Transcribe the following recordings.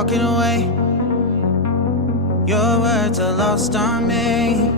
walking away. Your words are lost on me.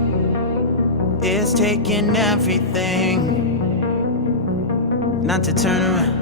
It's taking everything not to turn around.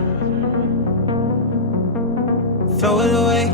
Throw it away.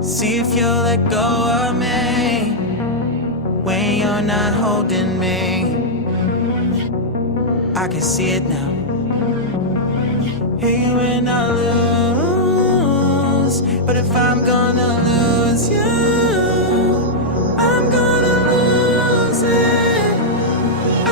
See if you'll let go of me when you're not holding me. I can see it now. Hey, when I lose, but if I'm gonna lose you, I'm gonna lose it.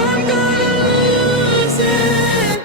I'm gonna lose it.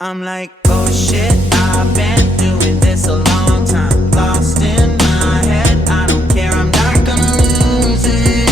I'm like, oh shit, I've been doing this a long time. Lost in my head, I don't care, I'm not gonna lose it.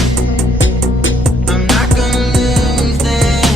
I'm not gonna lose this.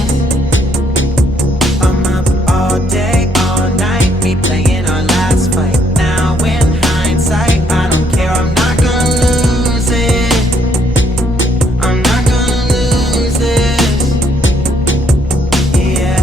I'm up all day, all night, replaying our last fight. Now in hindsight, I don't care, I'm not gonna lose it. I'm not gonna lose this. Yeah,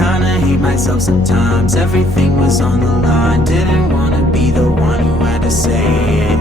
kinda hate myself sometimes. Everything was on the line. Didn't wanna be the one who had to say it.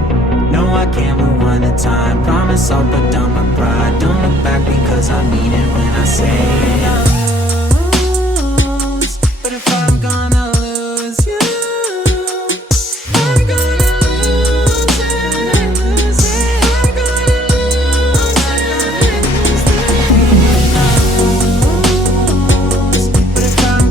No, I can't rewind the time. Promise I'll put down my pride. Don't look back because I mean it when I say it.